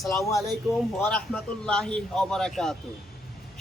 আসসালামু আলাইকুম ওয়া রাহমাতুল্লাহি ওয়া বারাকাতুহু।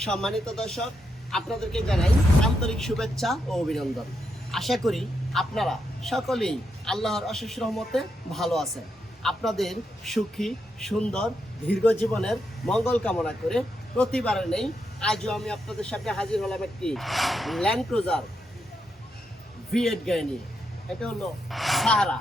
সম্মানিত দর্শক, আপনাদেরকে জানাই আন্তরিক শুভেচ্ছা ও অভিনন্দন। আশা করি আপনারা সকলেই আল্লাহর অশেষ রহমতে ভালো আছেন। আপনাদের সুখী সুন্দর দীর্ঘ জীবনের মঙ্গল কামনা করে প্রতিবারের নেই আজও আমি আপনাদের সামনে হাজির হলাম একটি ল্যান্ড ক্রুজার V8 গাড়ি নিয়ে। এটা হলো Sahara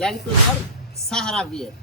land cruiser Sahara V8।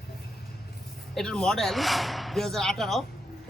এটার model 2018,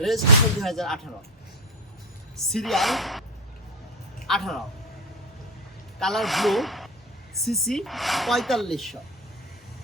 registration 2018, serial 18, colour blue, CC 4500।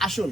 আসুন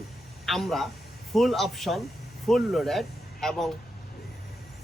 আমরা ফুল অপশন, ফুল লোডেড এবং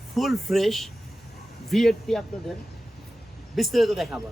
ফুল ফ্রেশ V8টি আপনাদের বিস্তারিত দেখাবো।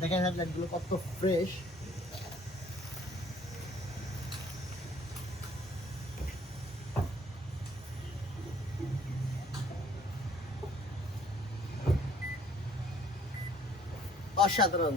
দেখেন হেডলাইটগুলো কত ফ্রেশ। অসাধারণ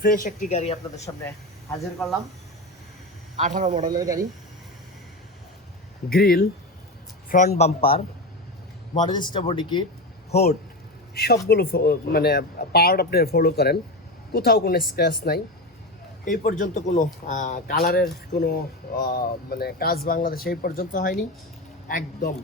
ফ্রেশ একটি গাড়ি আপনাদের সামনে হাজির করলাম। 18 মডেলের গাড়ি। গ্রিল, ফ্রন্ট বাম্পার, মডেল স্টেবডি কিট, হুড সবগুলো মানে পাওয়ার আপনি ফলো করেন, কোথাও কোনো স্ক্র্যাচ নাই। এই পর্যন্ত কোনো কালারের কোনো মানে কাজ বাংলাদেশে এই পর্যন্ত হয়নি। একদম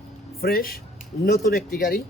ফ্রেশ নতুন একটি গাড়ি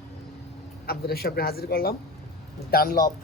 আপনাদের সামনে হাজির করলাম। ডানলপ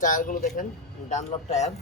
টায়ারগুলো দেখেন, ডানলপ টায়ার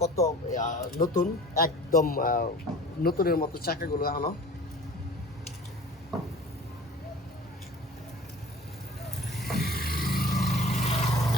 কত নতুন, একদম নতুনের মতো চাকাগুলো এখনো।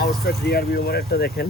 আউটসাইড রিয়ার ভিউ মিররটা দেখেন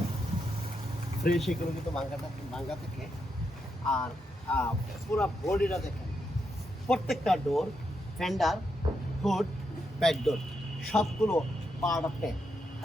ফ্রেশ, এগুলো কিন্তু ভাঙ্গা থেকে। আর পুরো বডিটা দেখেন, প্রত্যেকটা ডোর, ফেন্ডার, হুড, ব্যাক ডোর সবগুলো পার্ট আপনি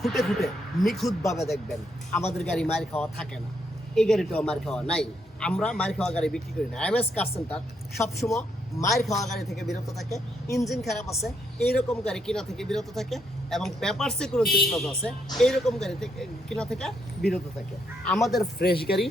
খুঁটে খুঁটে নিখুঁতভাবে দেখবেন। আমাদের গাড়ি মার খাওয়া থাকে না, এই গাড়িটাও মার খাওয়া নাই। আমরা মার খাওয়া গাড়ি বিক্রি করি না। MS কার সেন্টার সবসময় মার খাওয়া গাড়ি থেকে বিরত থাকে। ইঞ্জিন খারাপ আছে এইরকম গাড়ি কিনা থেকে বিরত থাকে, এবং পেপারসে কোনো দুর্লভ আছে এইরকম গাড়ি থেকে কিনা থেকে বিরত থাকে। আমাদের ফ্রেশ গাড়ি,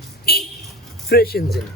fresh engine,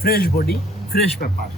fresh body, fresh paper.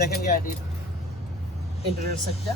দেখেন গাড়ির ইন্টেরিয়র সাইডটা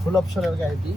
ফুল অপশনের গাড়িটি।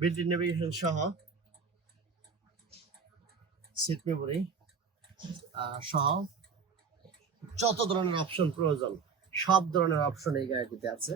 বিল্ট-ইন নেভিগেশন সহ, সিট মেমোরি সহ যত ধরনের অপশন প্রয়োজন সব ধরনের অপশন এই গাড়িটিতে আছে।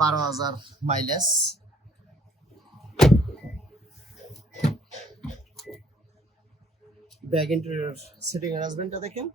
12,000 মাইলেজ। ব্যাক ইন্টেরিয়র সিটিং অ্যারেঞ্জমেন্টটা দেখেন।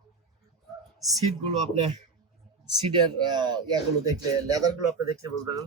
সিটগুলো আপনি সিটের ইয়াগুলো দেখলে, লেদারগুলো আপনি দেখলে বলবেন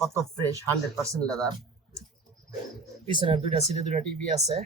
কত ফ্রেশ, 100% লেদার। পিছনের দুইটা সিটে দুইটা টিভি আছে।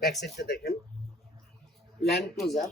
ব্যাক সাইডটা দেখেন, land cruiser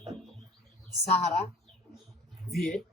Sahara V8।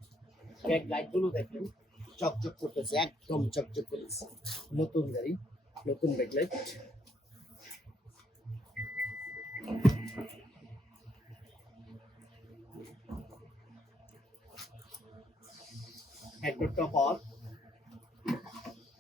Back লাইটগুলো দেখেন চকচক করতেছে, একদম চকচক করতেছে। নতুন গাড়ি, নতুন ব্যাক লাইট। হেডলাইটটা পাওয়ার,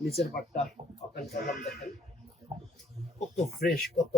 নিচের পাটটা ওপেন করলাম, দেখেন কত ফ্রেশ, কত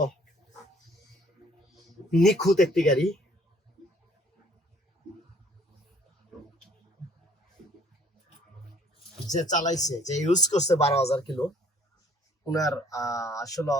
নিখুঁত একটি গাড়ি। যে চালাইছে, যে ইউজ করছে 12,000 কিলো, ওনার আসলে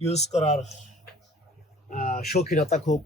ইউজ করার শৌখিনতা খুব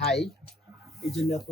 হাই, এই জন্য এত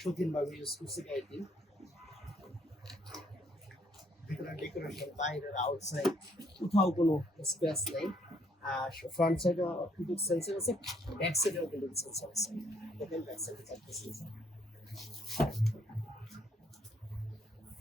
শৌখিনভাবে ইউজ করছে গাড়িটি। ভিতরে ডেকোরেশন, বাইরের আউটসাইড কোথাও কোনো স্পেস নেই। ফ্রন্ট সাইডে কিন্তু সেন্সর আছে, ব্যাক সাইডেও কিন্তু সেন্সর আছে। দেখেন ব্যাক সাইডে চারটি সেন্সর।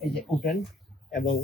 এই যে ওপেন এবং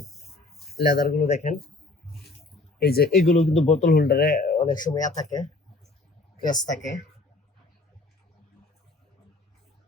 লেদার গুলো দেখেন, এই যে এগুলো কিন্তু বোতল হোল্ডারে অনেক সময় থাকে, ক্যাশ থাকে।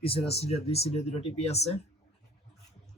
পিছনে সিটে দুটো টিপি আছে,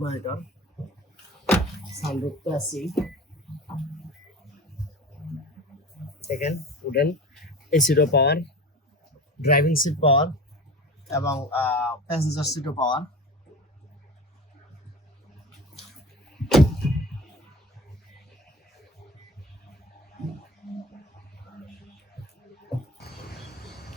মনিটর, সানরুফ তো আছেই। দেখেন উডেন, এসিরও পাওয়ার, ড্রাইভিং সিট পাওয়ার এবং প্যাসেঞ্জার সিটও পাওয়ার।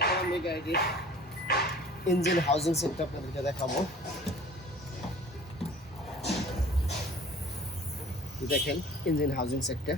এখন আমি গাড়িটির ইঞ্জিন হাউজিং সেটটা আপনাদেরকে দেখাবো। দেখেন ইঞ্জিন হাউজিং সেটটা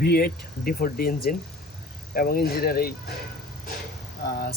V8 D4D ইঞ্জিন, এবং ইঞ্জিনের এই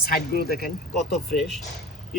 সাইডগুলো দেখেন কত ফ্রেশ,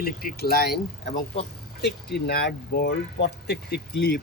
ইলেকট্রিক লাইন এবং প্রত্যেকটি নাট বোল্ট, প্রত্যেকটি ক্লিপ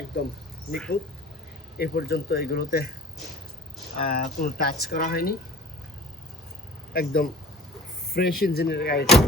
একদম নিখুঁত। এ পর্যন্ত এগুলোতে কোনো টাচ করা হয়নি, একদম ফ্রেশ ইঞ্জিনের গাড়িটি।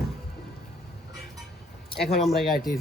এখন আমরা গাড়িটির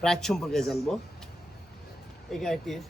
প্রাইস সম্পর্কে জানবো। এই গাড়িটির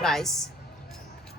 প্রাইস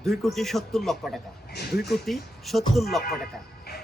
2,70,00,000 টাকা, 2,70,00,000 টাকা।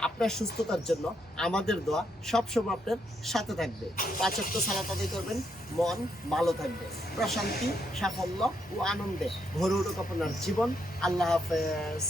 আপনার সুস্থতার জন্য আমাদের দোয়া সবসময় আপনার সাথে থাকবে। 5 ওয়াক্ত সালাত আদায় করবেন, মন ভালো থাকবে, প্রশান্তি, সাফল্য ও আনন্দে ভরে উঠুক আপনার জীবন। আল্লাহ হাফেজ।